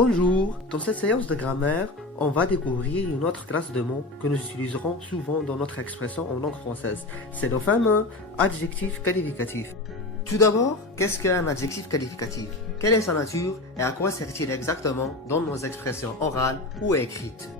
Bonjour, dans cette séance de grammaire, on va découvrir une autre classe de mots que nous utiliserons souvent dans notre expression en langue française. C'est le fameux adjectif qualificatif. Tout d'abord, qu'est-ce qu'un adjectif qualificatif? Quelle est sa nature et à quoi sert-il exactement dans nos expressions orales ou écrites?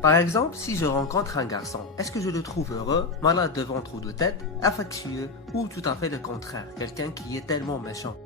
Par exemple, si je rencontre un garçon, est-ce que je le trouve heureux, malade de ventre ou de tête, affectueux ou tout à fait le contraire, quelqu'un qui est tellement méchant?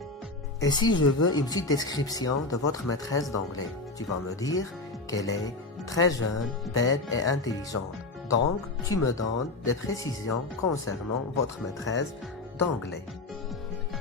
Et si je veux une petite description de votre maîtresse d'anglais, tu vas me dire qu'elle est très jeune, belle et intelligente. Donc, tu me donnes des précisions concernant votre maîtresse d'anglais.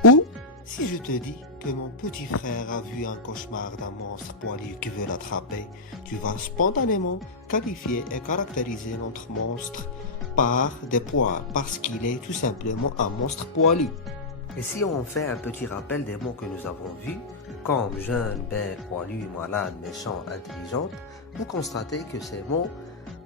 Ou, si je te dis que mon petit frère a vu un cauchemar d'un monstre poilu qui veut l'attraper, tu vas spontanément qualifier et caractériser notre monstre par des poils, parce qu'il est tout simplement un monstre poilu. Et si on fait un petit rappel des mots que nous avons vus, comme jeune, belle, poilu, malade, méchant, intelligente, vous constatez que ces mots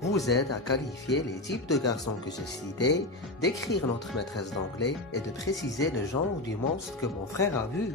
vous aident à qualifier les types de garçons que j'ai cités, d'écrire notre maîtresse d'anglais et de préciser le genre du monstre que mon frère a vu.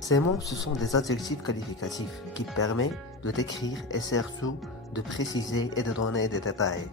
Ces mots, ce sont des adjectifs qualificatifs qui permettent de décrire et surtout de préciser et de donner des détails.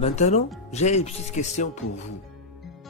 Maintenant, j'ai une petite question pour vous.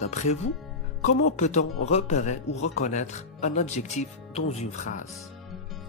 D'après vous, comment peut-on repérer ou reconnaître un adjectif dans une phrase?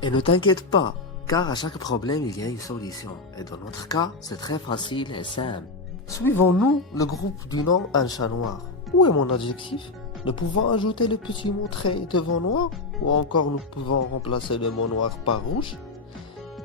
Et ne t'inquiète pas, car à chaque problème il y a une solution. Et dans notre cas, c'est très facile et simple. Suivons-nous le groupe du nom un chat noir. Où est mon adjectif? Ne pouvons ajouter le petit mot trait devant noir? Ou encore nous pouvons remplacer le mot noir par rouge?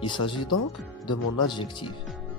Il s'agit donc de mon adjectif.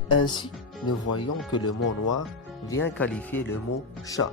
Ainsi, nous voyons que le mot noir vient qualifier le mot chat.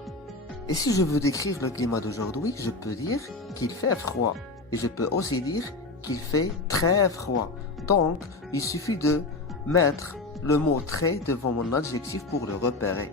Et si je veux décrire le climat d'aujourd'hui, je peux dire qu'il fait froid. Et je peux aussi dire qu'il fait très froid. Donc, il suffit de mettre le mot très devant mon adjectif pour le repérer.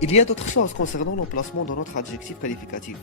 Il y a d'autres choses concernant l'emplacement de notre adjectif qualificatif.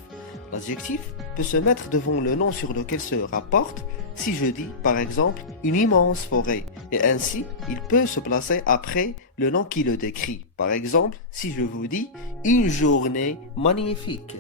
L'adjectif peut se mettre devant le nom sur lequel se rapporte si je dis, par exemple, une immense forêt. Et ainsi, il peut se placer après le nom qui le décrit. Par exemple, si je vous dis une journée magnifique.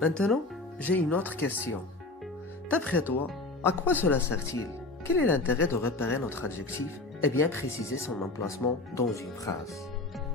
Maintenant, j'ai une autre question. D'après toi, à quoi cela sert-il? Quel est l'intérêt de repérer notre adjectif et bien préciser son emplacement dans une phrase?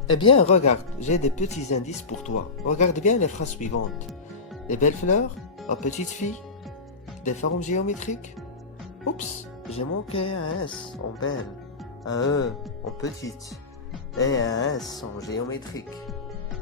Eh bien, regarde, j'ai des petits indices pour toi. Regarde bien les phrases suivantes. Les belles fleurs, la petite fille, des formes géométriques. Oups, j'ai manqué un S en belle, un E en petite et un S en géométrique.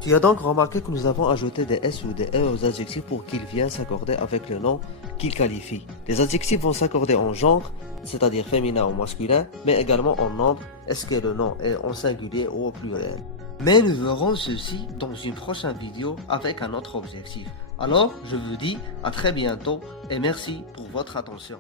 Tu as donc remarqué que nous avons ajouté des S ou des E aux adjectifs pour qu'ils viennent s'accorder avec le nom qu'ils qualifient. Les adjectifs vont s'accorder en genre, c'est-à-dire féminin ou masculin, mais également en nombre, est-ce que le nom est en singulier ou au pluriel. Mais nous verrons ceci dans une prochaine vidéo avec un autre objectif. Alors, je vous dis à très bientôt et merci pour votre attention.